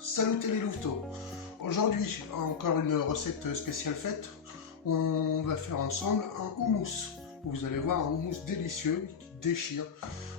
Salut les louveteaux. Aujourd'hui, encore une recette spéciale faite. On va faire ensemble un houmous. Vous allez voir un houmous délicieux qui déchire.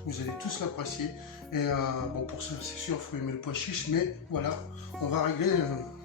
Vous allez tous l'apprécier. Et bon, pour ça, c'est sûr, il faut aimer le pois chiche. Mais voilà, on va régler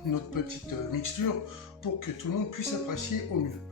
notre petite mixture pour que tout le monde puisse apprécier au mieux.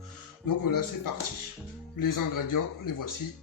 Donc voilà, c'est parti. Les ingrédients, les voici.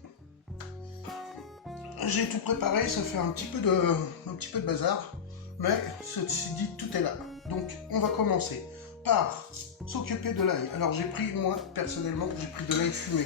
J'ai tout préparé, ça fait un petit peu de bazar, mais ceci dit, tout est là. Donc on va commencer par s'occuper de l'ail. Alors j'ai pris, moi personnellement, j'ai pris de l'ail fumé.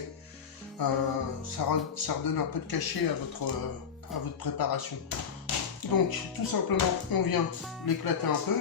Ça redonne un peu de cachet à votre préparation. Donc tout simplement, on vient l'éclater un peu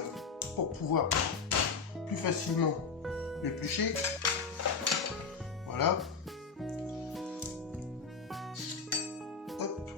pour pouvoir plus facilement l'éplucher. Voilà. Hop.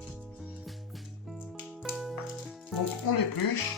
Donc on l'épluche.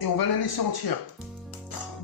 Et on va la laisser entière.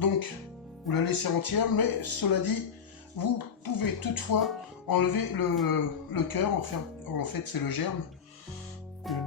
Donc vous la laissez entière, mais cela dit, vous pouvez toutefois enlever le cœur. En fait c'est le germe.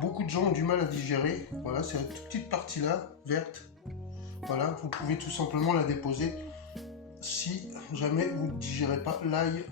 Beaucoup de gens ont du mal à digérer. Voilà, c'est cette toute petite partie là, verte. Voilà, vous pouvez tout simplement la déposer si jamais vous ne digérez pas l'ail,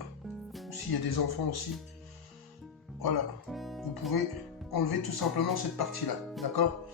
ou s'il y a des enfants aussi. Voilà, vous pouvez enlever tout simplement cette partie là, d'accord?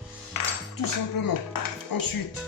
Tout simplement. Ensuite,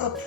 hop,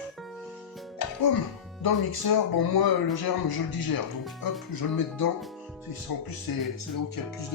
boum, dans le mixeur. Bon, moi le germe je le digère, donc hop, je le mets dedans. En plus c'est là où il y a le plus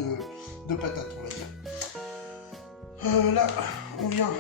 de patates, on va dire. Là on vient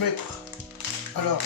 mettre, alors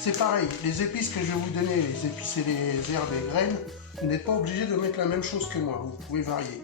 c'est pareil, les épices que je vais vous donner, les épices et les herbes et graines, vous n'êtes pas obligé de mettre la même chose que moi, vous pouvez varier.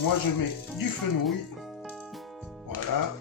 Moi je mets du fenouil, voilà,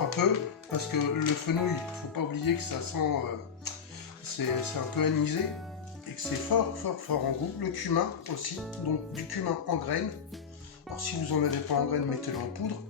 un peu, parce que le fenouil, il ne faut pas oublier que ça sent, c'est un peu anisé, et que c'est fort en goût. Le cumin aussi, donc du cumin en graines. Alors si vous n'en avez pas en graines, mettez-le en poudre.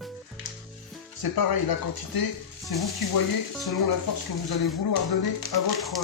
C'est pareil, la quantité, c'est vous qui voyez selon la force que vous allez vouloir donner à votre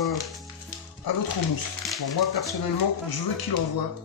houmous. Bon, moi personnellement, je veux qu'il envoie.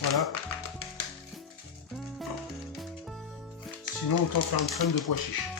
Voilà. Sinon, autant faire une crème de pois chiche.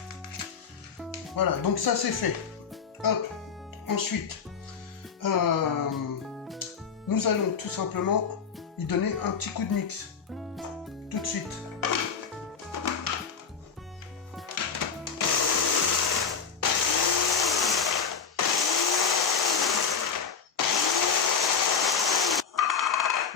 Voilà, donc ça c'est fait. Hop. Ensuite, nous allons tout simplement y donner un petit coup de mix. Tout de suite.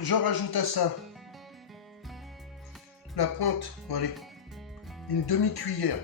Je rajoute à ça la pointe, allez, une demi-cuillère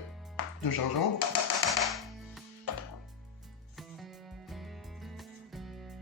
de gingembre,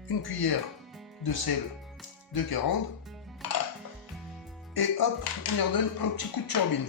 une cuillère de sel de Guérande, et hop, on y redonne un petit coup de turbine.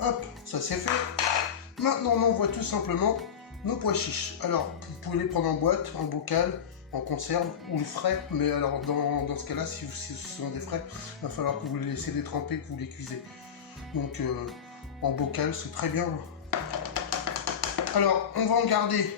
Hop, ça c'est fait. Maintenant, on envoie tout simplement nos pois chiches. Alors, vous pouvez les prendre en boîte, en bocal, en conserve ou le frais. Mais alors, dans ce cas-là, si ce sont des frais, il va falloir que vous les laissez détremper, que vous les cuisez. Donc, en bocal, c'est très bien. Alors, on va en garder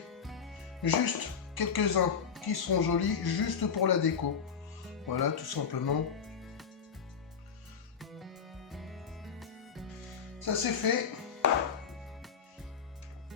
juste quelques-uns qui sont jolis, juste pour la déco. Voilà, tout simplement. Ça, c'est fait.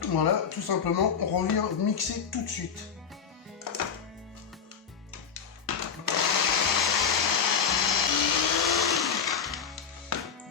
Voilà, tout simplement, on revient mixer tout de suite.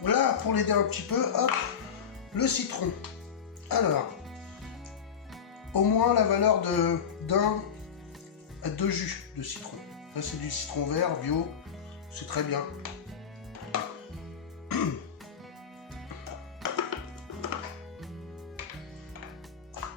Voilà, pour l'aider un petit peu, hop, le citron. Alors, au moins la valeur d'1 à 2 jus de citron. Là, c'est du citron vert, bio, c'est très bien.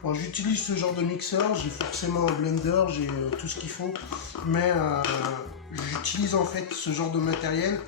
Bon, j'utilise ce genre de mixeur, j'ai forcément un blender, j'ai tout ce qu'il faut, mais j'utilise en fait ce genre de matériel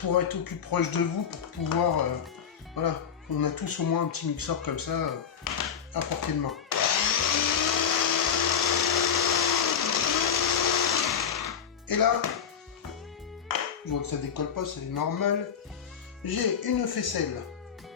pour être au plus proche de vous, pour pouvoir, voilà, on a tous au moins un petit mixeur comme ça à portée de main. Et là, je vois que ça décolle pas, c'est normal, j'ai une faisselle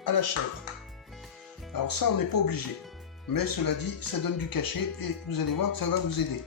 à la chèvre. Alors ça, on n'est pas obligé. Mais cela dit, ça donne du cachet et vous allez voir que ça va vous aider.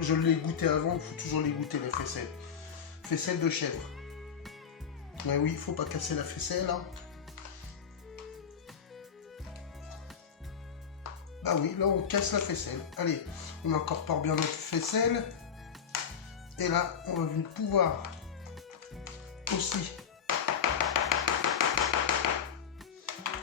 je l'ai goûté avant, il faut toujours les goûter, les faisselles. Faisselles de chèvre. Mais oui, il faut pas casser la faisselle. Hein. Bah oui, là on casse la faisselle. Allez, on incorpore bien notre faisselle. Et là, on va pouvoir aussi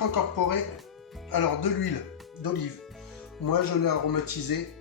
incorporer alors de l'huile d'olive. Moi, je l'ai aromatisé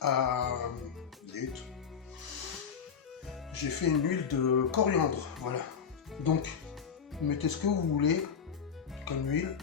à... J'ai fait une huile de coriandre, voilà. Donc, vous mettez ce que vous voulez comme huile.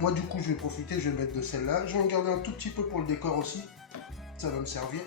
Moi, du coup, je vais profiter, je vais mettre de celle-là. Je vais en garder un tout petit peu pour le décor aussi. Ça va me servir.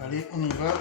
Allez, on y va.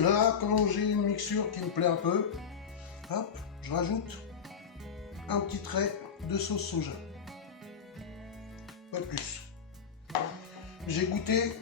Là, quand j'ai une mixture qui me plaît un peu, hop, je rajoute un petit trait de sauce soja. Pas plus. J'ai goûté,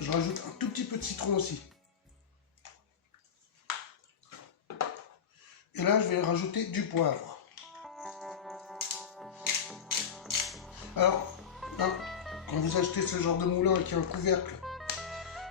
je rajoute un tout petit peu de citron aussi. Et là, je vais rajouter du poivre. Alors, hein, quand vous achetez ce genre de moulin avec un couvercle,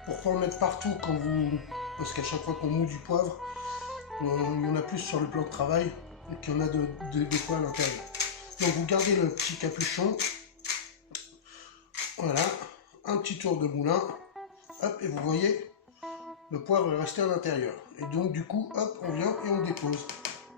pour pas en mettre partout quand vous... Parce qu'à chaque fois qu'on moule du poivre, il y en a plus sur le plan de travail qu'il y en a des fois à l'intérieur. Donc vous gardez le petit capuchon. Voilà, un petit tour de moulin. Hop, et vous voyez, le poivre est resté à l'intérieur. Et donc du coup, hop, on vient et on dépose.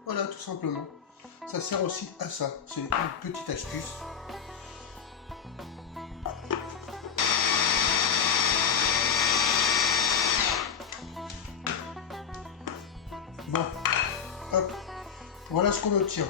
Voilà, tout simplement. Ça sert aussi à ça. C'est une petite astuce. Bon, hop, voilà ce qu'on obtient.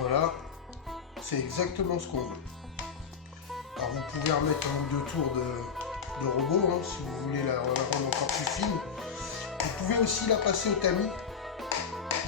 Voilà, c'est exactement ce qu'on veut. Alors vous pouvez remettre un ou deux tours de robot, hein, si vous voulez la rendre encore plus fine. Vous pouvez aussi la passer au tamis.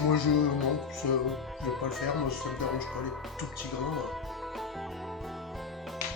Moi je vais pas le faire, moi ça me dérange pas les tout petits grains.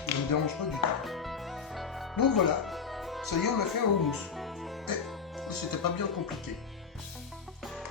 Ça me dérange pas du tout. Donc voilà, ça y est, on a fait un houmous. C'était pas bien compliqué.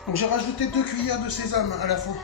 Donc j'ai rajouté 2 cuillères de sésame à la fin.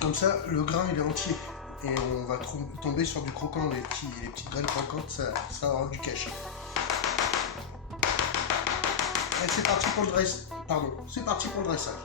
Comme ça, le grain il est entier. Et on va tomber sur du croquant, les petites graines croquantes, ça aura du cachet. Et c'est parti pour le dressage. C'est parti pour le dressage.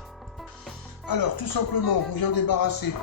Alors tout simplement, on vient débarrasser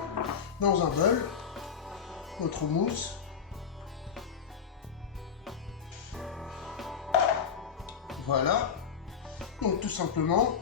dans un bol notre mousse. Voilà, donc tout simplement,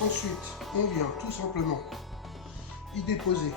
ensuite on vient tout simplement y déposer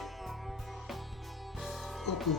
un peu,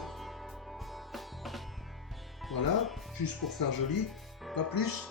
voilà, juste pour faire joli, pas plus.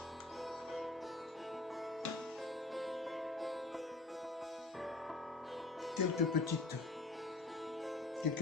Quelques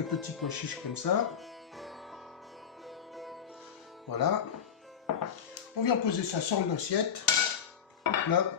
petits pois chiches comme ça, voilà. On vient poser ça sur une assiette. Là.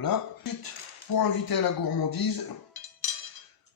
Ensuite, pour inviter à la gourmandise,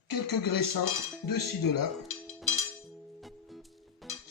quelques graissins de ci, de là.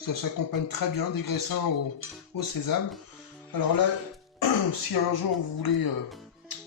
Ça s'accompagne très bien, des graissins au sésame. Alors là, si un jour vous voulez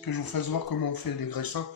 que je vous fasse voir comment on fait des graissins,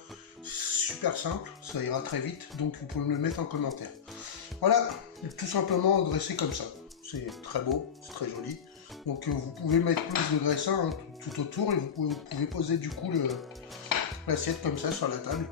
super simple, ça ira très vite. Donc vous pouvez me le mettre en commentaire. Voilà, tout simplement graisser comme ça. C'est très beau, c'est très joli. Donc vous pouvez mettre plus de graissins, hein, tout autour, et vous pouvez poser du coup l'assiette comme ça sur la table.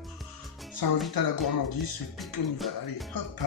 Ça invite à la gourmandise, c'est pique, on y va. Allez, hop.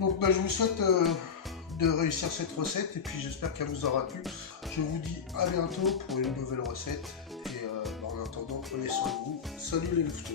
Donc je vous souhaite de réussir cette recette, et puis j'espère qu'elle vous aura plu. Je vous dis à bientôt pour une nouvelle recette, et en attendant, prenez soin de vous. Salut les louveteaux.